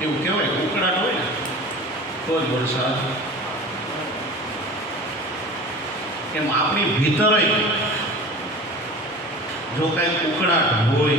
એવું કહેવાય ઉકળાટ હોય ને તો જ વરસાદ. એમ આપણી ભીતર જો કંઈક ઉકળાટ હોય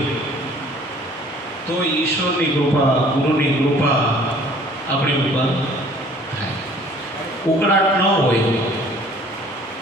તો ઈશ્વરની કૃપા, ગુરુની કૃપા આપણી ઉપર થાય. ઉકળાટ ન હોય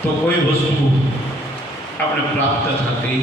તો કોઈ વસ્તુ આપણે પ્રાપ્ત થતી.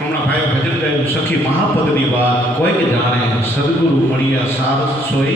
હમણાં ભાઈ ભજન ગાયું સખી મહાપદની વાત કોઈક જાણે સદગુરુ મળ્યા સાર સોય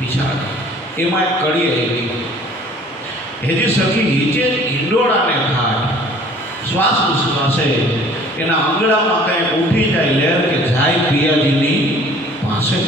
વિચાર. એમાં એક કડી આવી હેજી સખી હિચે હિંડોળાને ઘાટ શ્વાસ ઉશ્વાસે એના આંગળામાં કંઈક ઉઠી જાય લહેર કે જાય પિયાજીની પાસે.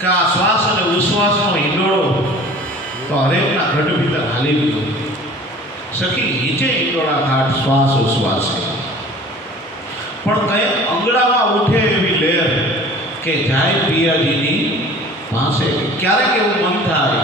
કે આ શ્વાસ અને ઉશ્વાસનો હિંડોળો તો હરેકના ઘટ ભીતર હાલી ગયો. સખી હિચે હિંડોળા ઘાટ શ્વાસ ઉશ્વાસ પણ કંઈક અંગડામાં ઉઠે એવી લહેર કે જાય પિયાજીની પાસે. ક્યારેક એવું મન થાય,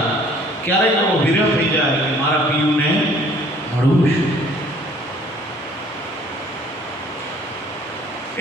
ક્યારેક એવો વિરહ થઈ જાય કે મારા પિયુને મળવું છે.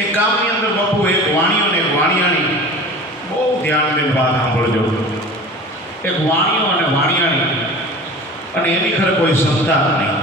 એક ગામની અંદર બાપુ એક વાણીઓ ને એક વાણિયાણી, બહુ ધ્યાન દઈને વાત સાંભળજો. એક વાણીઓ અને વાણિયાણી અને એની ખરે કોઈ સંતાન નહીં,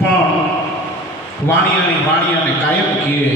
પણ વાણિયાને કાયમ કહીએ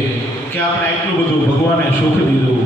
કે આપણે એટલું બધું ભગવાને સુખ દીધું,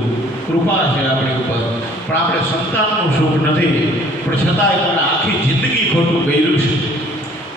કૃપા છે આપણી ઉપર, પણ આપણે સંતાનનું સુખ નથી, પણ છતાંય તમે આખી જિંદગી ખોટું કર્યું છે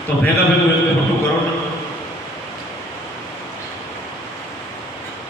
તો ભેગા ભેગું એટલું ખોટું કરો ને.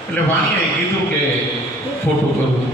એટલે વાણિયાએ કીધું કે ખોટું કરવું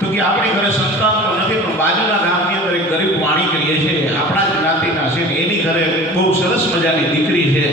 તો કે આપણી ઘરે સંતાન તો નથી, પણ બાજુના ગામની અંદર એક ગરીબ વાણી કરીએ છીએ, આપણા જ જ્ઞાતિના છે, એની ઘરે બહુ સરસ મજાની દીકરી છે,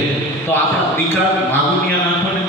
તો આપણા દીકરાને માગુનિયા નાખો ને.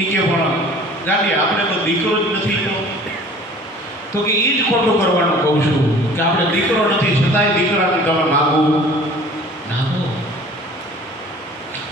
એ કે પણ ગાંડી આપણે તો દીકરો જ નથી. તો કે એ જ ખોટું કરવાનું કહું છું કે આપણે દીકરો નથી છતાંય દીકરાને તમે માગવું નાખો.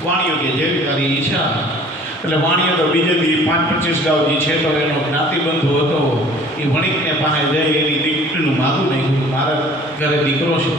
વાણીઓ કે જેવી તારી ઈચ્છા. એટલે વાણીઓ તો બીજે દી 5-25 ગાવજી છે તો એનો જ્ઞાતિબંધુ હતો, એ વણિકને પાસે જઈ એની દીકરીનું માગું નાખ્યું, મારા ઘરે દીકરો છે,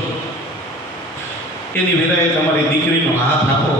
એની વિરાએ તમારી દીકરીનો હાથ આપો.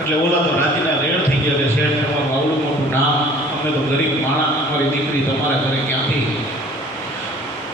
એટલે ઓલા તો રાજીના રેડ થઈ ગયા કે શેઠ તમારું આવડું મોટું નામ, અમે તો ગરીબ માણસ, અમારી દીકરી તમારા ઘરે ક્યાંથી.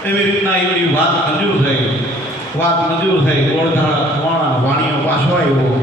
એવી રીતના એવી વાત મંજૂર થઈ. ગોળધાળા ખવાણા વાણીઓ પાછો આવ્યો.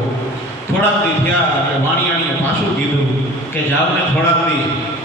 થોડાક દી થયા એટલે વાણિયાણીએ પાછું કીધું કે જાવ ને થોડાક દી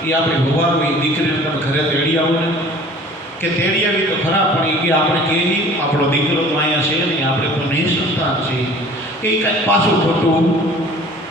એ આપણી ભગવાન એ દીકરીને તમે ઘરે તેડી આવો ને. કે તેડી આવી તો ખરા, પણ એ કે આપણે કહીએ આપણો દીકરો તો અહીંયા છે નહીં, આપણે તો નહીં સંતાન છે, કે એ કાંઈક પાછું ખોટું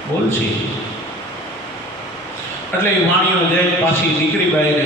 બોલશે. એટલે એ વાણીઓ જાય પાછી દીકરી બાઈને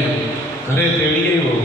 ઘરે તેડી આવ્યો.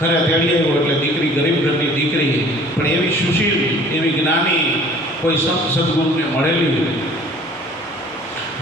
એટલે દીકરી ગરીબ ઘરની દીકરી, પણ એવી સુશીલ, એવી જ્ઞાની, કોઈ સંત સદગુરુને મળેલી.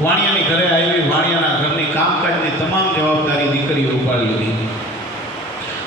વાણિયાની ઘરે આવી, વાણિયાના ઘરની કામકાજની તમામ જવાબદારી દીકરીએ ઉપાડી લીધી.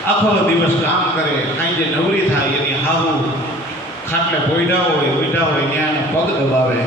આખો દિવસ કામ કરે, સાંજે નવરી થાય એની હાહુ ખાટલે બોયડા હોય ત્યાં પગ દબાવે.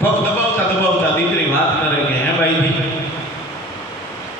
પગ દબાવતા દીકરી વાત કરે કે હે ભાઈ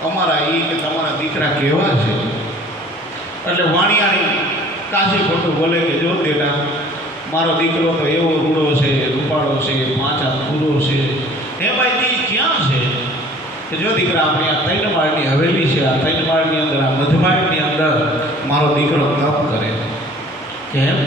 અમારા એ કે તમારા દીકરા કેવા છે. એટલે વાણિયાણી કાશી ખોટું બોલે કે જો બેટા મારો દીકરો તો એવો રૂડો છે, રૂપાળો છે, 5 હાથ પૂરો છે. હે ભાઈ ક્યાં છે? કે જો દીકરા આપણી આ 3 માળની હવેલી છે, આ 3 માળની અંદર આ મધમાળની અંદર મારો દીકરો તપ કરે. કેમ?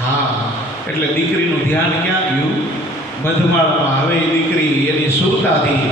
હા એટલે દીકરીનું ધ્યાન ક્યાં ગયું? મધમાળમાં. હવે એ દીકરી એની સુરતાથી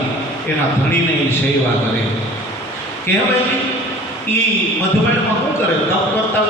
એના ધણીને એ સેવા કરે કે હવે એ મધમાળમાં શું કરે? તપ કરતા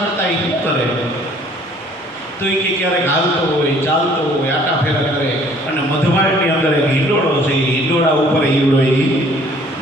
કરતા એ શું કરે? તો એ કે ક્યારેક હાલતો હોય, ચાલતો હોય, આટા ફેરા કરે, અને મધમાળની અંદર એક હિંડોળો છે, એ હિંડોળા ઉપર ઈવડો એ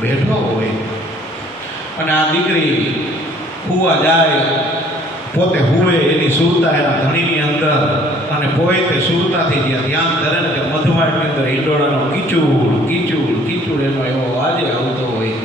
બેઠો હોય. અને આ દીકરી હુવા જાય, પોતે હુવે એની સુરતા એના ધણીની અંદર, અને પોતે સુરતાથી જ્યાં ધ્યાન ધરે ને કે મધમાળની અંદર હિંડોળાનો કીચુડ એનો એવો આજે આવતો હોય,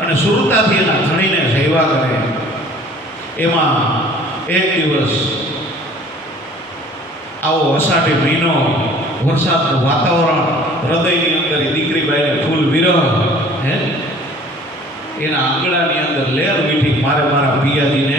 અને સુરતાથી એના ધણીને સેવા કરે. એમાં એક દિવસ આવો અષાઢી મહિનો, વરસાદનું વાતાવરણ, હૃદયની અંદર દીકરી બાઈને ફૂલ વિરહ, એના આંગણાની અંદર લેર મીઠી, મારે મારા પિયાજીને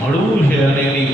મળવું છે. અને એની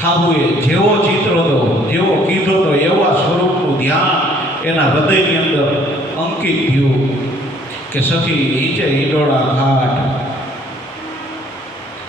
ખાબુએ જેવો ચિત્ર હતો, જેવો કીધો હતો, એવા સ્વરૂપનું ધ્યાન એના હૃદયની અંદર અંકિત થયું કે સખી ઈચે ઈડોળા ઘાટ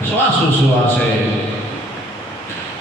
શ્વાસે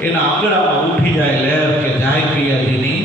એના આંગણામાં ઉઠી જાય લહેર કે જાય પિયાજીની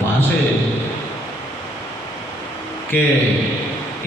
પાસે, કે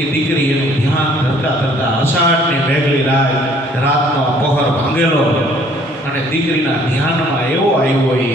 એ દીકરી એનું ધ્યાન ધરતા અષાઢની મેઘલી રાતનો પહોર ભાંગેલો, અને દીકરીના ધ્યાનમાં એવો આવ્યો એ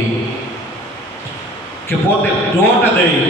કે પોતે દોટ દઈ,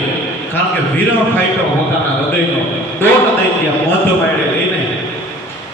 કારણ કે વિરહ ફાઈટો પોતાના હૃદયનો, દોટ દઈ ત્યાં મધ માળે લઈને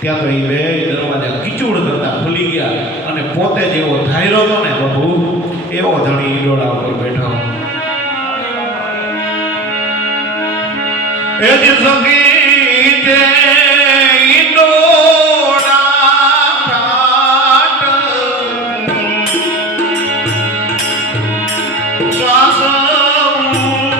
ત્યાં તો એ બે દરવાજા કીચુડ કરતા ખુલી ગયા, અને પોતે જેવો ધાર્યો હતો ને પ્રભુ એવો ધણી ઈડોળા ઉપર બેઠો. એ જ સખી તે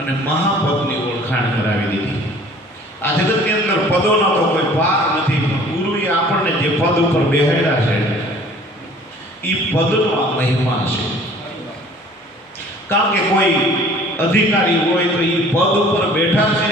અને મહાપદની ઓળખાણ કરાવી દીધી. આ જગતની અંદર પદોનો તો કોઈ પાર નથી, પણ ગુરુએ આપણને જે પદ ઉપર બેહાડ્યા છે એ પદનો આ મહિમા છે. કારણ કે કોઈ અધિકારી હોય તો એ પદ ઉપર બેઠા છે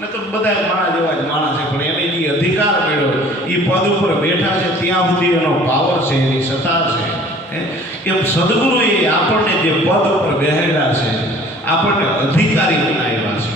ને, તો બધા મારા જેવા જ માણસ છે, પણ એને જે અધિકાર મળ્યો એ પદ ઉપર બેઠા છે ત્યાં સુધી એનો પાવર છે, એની સત્તા છે. એમ સદગુરુએ આપણને જે પદ ઉપર બેહાડ્યા છે, આપણને અધિકારી બનાવ્યા છે.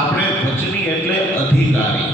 આપણે વચની એટલે અધિકારી,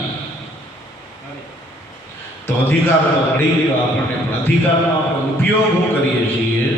તો અધિકાર તો મળી ગયો આપણને, પણ અધિકારનો આપણે ઉપયોગ શું કરીએ છીએ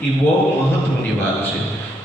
એ બહુ મહત્વની વાત છે.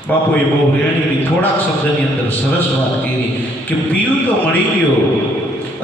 બાપુએ બહુ રેણીની થોડાક શબ્દની અંદર સરસ વાત કરી કે પીવું તો મળી ગયો,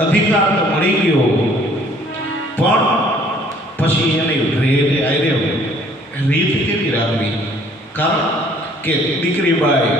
અધિકાર તો મળી ગયો, પણ પછી એને રીત કેવી રાખવી? કારણ કે દીકરીબાઈ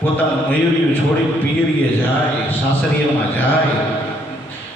પોતાનું મયુરિયું છોડી પિયરીએ જાય, સાસરીયામાં જાય,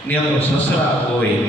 ત્યાં તો સસરા હોય,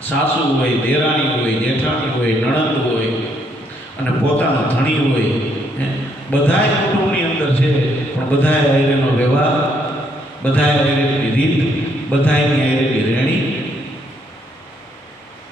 સાસુ હોય, દેરાણી હોય, જેઠાણી હોય, નણંદ હોય અને પોતાનો ધણી હોય. બધાય કુટુંબની અંદર છે, પણ બધાય આયરેનો વ્યવહાર, બધાય આયરેની રીત, બધાયની આયરેની રેણી.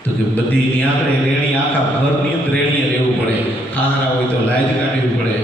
તો કે બધી આપણે રેણી આખા ઘરની અંદર રેણીએ રહેવું પડે. ખાહરા હોય તો લાજ કાઢવી પડે,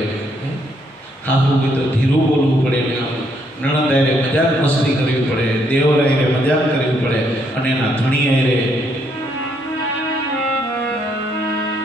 ખાવું હોય તો ધીરું બોલવું પડે, ને આમ નણંદ આયરે મજાક મસ્તી કરવી પડે, દેવર આયરે મજાક કરવી પડે, અને એના ધણી આયરે.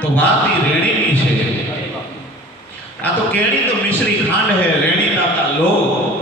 તો વાત એ રેણીની છે. આ તો કેણી તો મિશ્રી ખાંડ હે, રેણી દાતા લો,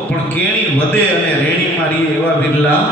પણ કેણી વધે અને રેણી મારી એવા બિરલા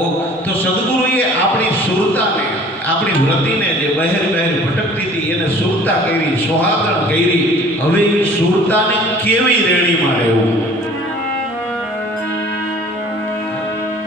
ઓ. તો સદગુરુએ આપણી સુરતાને, આપણી વ્રતિને જે બહેર બહેર ભટકતી હતી એને સુરતા કરી, સોહાગણ કરી. હવે એ સુરતાને કેવી રેણીમાં રહેવું,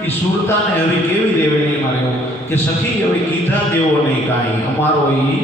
એ સુરતાને હવે કેવી રેણીમાં રહેવું કે સખી હવે કીધા જેવો નહીં કાંઈ અમારો એ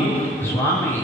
સ્વામી.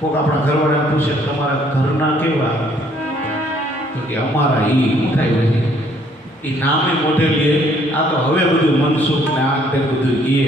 કોઈક આપણા ઘરવાળાને પૂછે તમારા ઘરના કેવા, તો કે અમારા એ ઉઠાય છે, એ નામે મોઢે લે. આ તો હવે બધું મનસુખ ને આ તે બધું એ,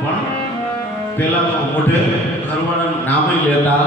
પણ પહેલાં તો મોઢે ઘરવાળાનું નામે લેતા.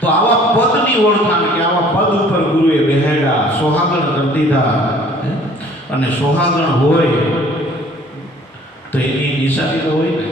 તો આવા પદની ઓળખાણ, કે આવા પદ ઉપર ગુરુએ બેહાડ્યા, સોહાગણ કરી દીધા. અને સોહાગણ હોય તો એની નિશાની તો હોય ને.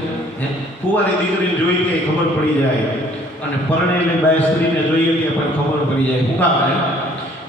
કુંવારી દીકરીને જોઈએ કે ખબર પડી જાય, અને પરણેલી બાઈ સ્ત્રીને જોઈએ કે પણ ખબર પડી જાય. શું કામ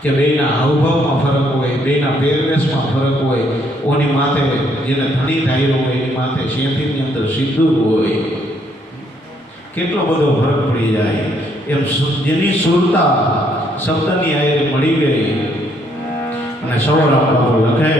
કે બેના હાવભાવમાં ફરક હોય, બેના પહેરવેશમાં ફરક હોય. ઓની માથે જેને ધણી ધાર્યો હોય એની માથે શેઠીની અંદર સિંદૂર હોય, કેટલો બધો ફરક પડી જાય. એમ જેની સુરતા શબ્દની આયે મળી ગઈ. અને સવારામ બાપુ લખે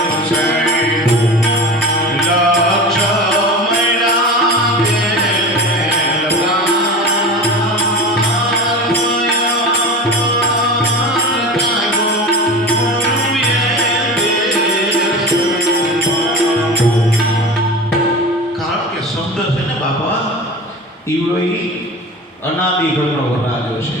અનાદિ ઘરનો વરરાજો છે,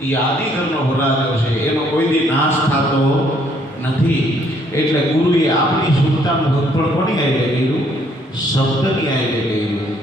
એ આદિ ઘરનો વરરાજો છે, એનો કોઈ દી નાશ થતો નથી. એટલે ગુરુએ આપણી સુરતાનું ભગપણ કોની આવી ગયેલું, શબ્દની આવી ગયેલું.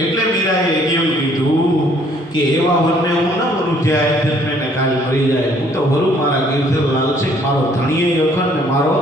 એટલે મીરાએ એમ કીધું કે એવા વરને હું ન વરું ત્યાં જન્મે કાલ મરી જાય. હું તો વરું મારા ગિરધર લાલ છે, મારો ધણીએ અખંડ ને મારો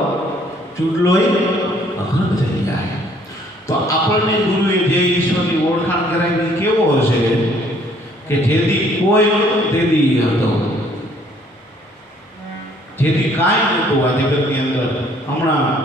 ચૂડલોય અખંડ થઈ જાય. તો આપણને ગુરુએ જે ઈશ્વરની ઓળખાણ કરાવી કેવો હશે કે જેથી કોઈ નહોતું તેથી હતો, જેથી કાંઈ નહોતું આ જગતની અંદર. હમણાં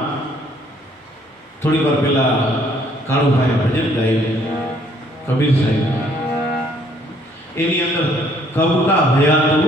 થોડી વાર પહેલાં કાળુભાઈ ભજન ગાયું કબીર સાહેબ, એની અંદર કબકા ભયાતું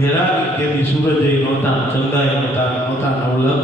વેરાગી તેથી સૂરજ નહોતા, ચંદાય નહોતા નવલક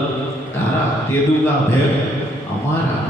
તારા તેદુકા ભેગ અમારા,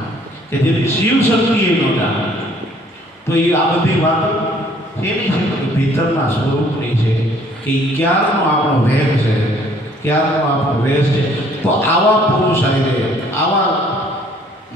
કે જેની શિવ શક્તિ એ નહોતા. તો એ આ બધી વાતો એની છે કે ભીતરના સ્વરૂપની છે, કે ક્યારનો આપણો વેગ છે, ક્યારનો આપણો વેશ છે. તો આવા પુરુષ આવીને, આવા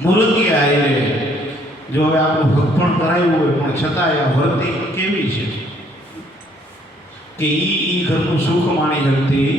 મૂર્તિ આવીને જો હવે આપણું ભગપણ કરાયું હોય, પણ છતાંય આ વર્તી કેવી છે કે એ ઘરનું સુખ માણી શકતી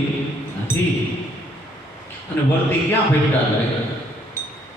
નથી. અને વર્તી ક્યાં ભેટકા કરે,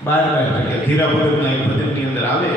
બાર ભેટકા. ધીરા ભગતના એક ભજનની અંદર આવે,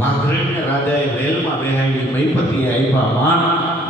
વાઘરેણને રાજાએ વેલમાં બેહાડી, મહીપતિએ આપ્યા માન,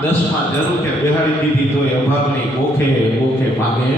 10માં જરૂર કે બેહાડી દીધી તો એ અભાગની ગોખે ગોખે માગે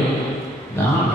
દાન.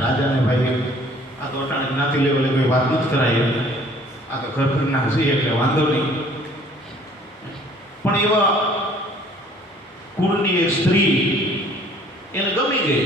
રાજાને ભાઈ આ તો અટાણે જ્ઞાતિ લેવલે કોઈ વાત નથી કરાય, આ તો ઘર ઘરના હસી એટલે વાંધો નહીં. પણ એવા કુળની એક સ્ત્રી એને ગમી ગઈ,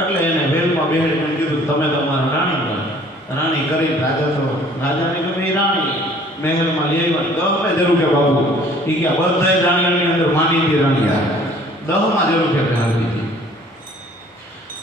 એટલે એને વેલમાં બેહાડીને કીધું તમે તમારા રાણી બનો. રાણી કરીને રાજા તો રાજાની ગમે એ રાણી મહેલમાં લઈ આવ્યા. દહમે જરૂર કે બાબુ એ કે બધા રાણીઓની અંદર માનીતી રાણી આ દહમાં જરૂર કે બેહાડી દીધી.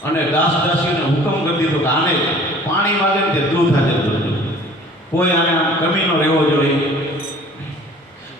અને દાસ દાસીઓને હુકમ કરી દીધો કે આને પાણી માગે ને તે દૂધ હાજર કરજો. કોઈ આને આમ કમી ન રહેવો જોઈએ.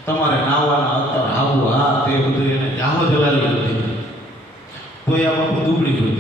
તમારે નાવાના અત્તર આવું આ તે બધું એને જાહો જલાલી હતી. કોઈ આ બાપુ દુબળી જોઈ.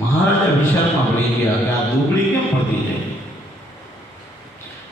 મહારાજા વિચારમાં પડી ગયા કે આ દુબળી કેમ પડતી જાય.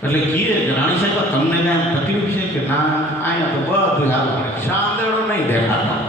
એટલે કીએ કે રાણી સાહેબ તમને કાંઈ તકલીફ છે કે ના અહીંયા તો બધું સારું પડે. સાંદેડો નહીં દેખાતા.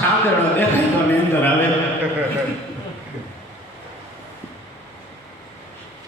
સાંદેડો દેખાય તો અંદર આવે.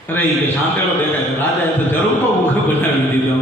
અરે એ કે સાંદેડો દેખાય તો રાજાએ તો જરૂર કો મુખ બનાવી દીધો.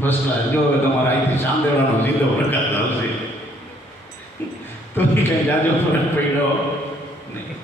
ફર્સ્ટ ક્લાસ જો હવે તમારા અહીંથી સાંદેડાનો સીધો પ્રકાશ આવશે તો એ કઈ જાજો ફરક પડ્યો નહીં.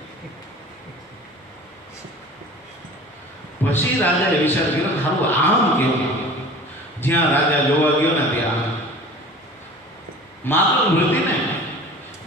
પછી રાજાએ વિચાર કર્યો ખારું આમ કેમ. જ્યાં રાજા જોવા ગયો ને ત્યાં માત્ર વૃત્તિ ને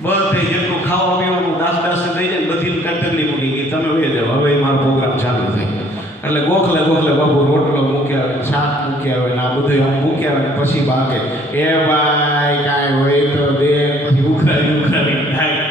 બધે જેટલું ખાવા પીવાનું દાસ દાસે દઈ જાય બધી કઈ તકલીફ પડી ગઈ. તમે વહી જાઓ હવે મારો પ્રોગ્રામ ચાલુ થાય. એટલે ગોખલે ગોખલે બાબુ રોટલો મૂક્યા આવે શાક મૂક્યા આવે ને આ બધું આમ મૂક્યા આવે પછી બાકે એ ભાઈ કાંઈ હોય તો દે. પછી ઉખરાવી ઉખરાવી થાય.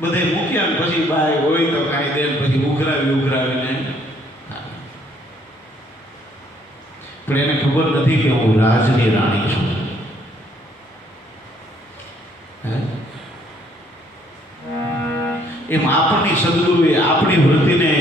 બધે મૂક્યા ને પછી બાય હોય તો કાંઈ દે પછી ઉખરાવી ઉખરાવીને. પણ એને ખબર નથી કે હું રાજની રાણી છું. એમ આપણી સદગુરુએ આપણી વૃત્તિને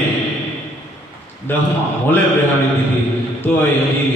દહમાં મોલે બેહાડી દીધી. તો હજી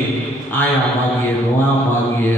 આયા માગીએ વા માગીએ.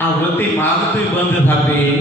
આ વૃત્તિ માગતી બંધ થતી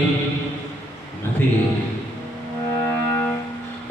નથી.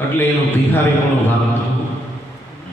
એટલે એનું ભિખારી પણ ભાગતું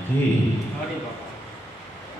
નથી.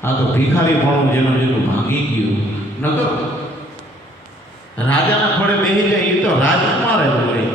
આ તો ભિખારી પણ જેનું ભાગી ગયું. નકર રાજાના ખોળે બેસી જાય એ તો રાજકુમાર જ હોય.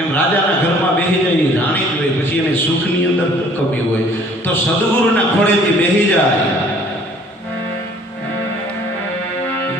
એમ રાજાના ઘરમાં બેસી જાય એ રાણી જ હોય. પછી એને સુખની અંદર કમી હોય. તો સદગુરુના ખોળેથી બેસી જાય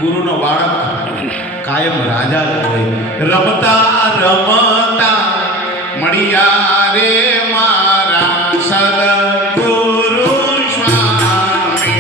ગુરુનો બાળક કાયમ રાજા જ હોય. રમતા રમતા મળ્યા રે મારા સદગુરુ સ્વામી.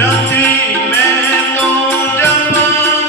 નથી મેં તો જપ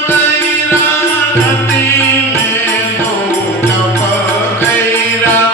કર્યા નથી મેં તો જપ કર્યા.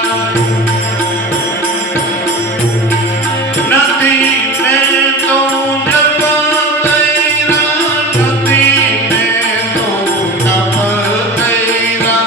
નથી મેં તો જપ કર્યા નથી મેં તો જપ કર્યા.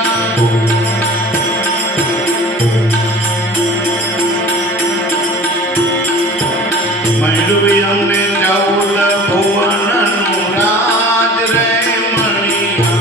મળ્યું અમને ચૌદ ભુવનનું રાજ રે મણિયા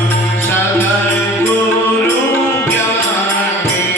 સદગુરુ જ્ઞાની.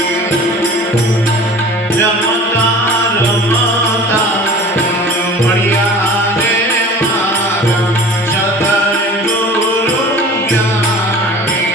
રમતા રમતા મળ્યા રે મારા સદગુરુ જ્ઞાની.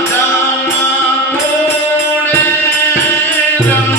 રાજાના ઘોડે રંગ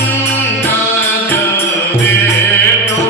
જ બેઠો.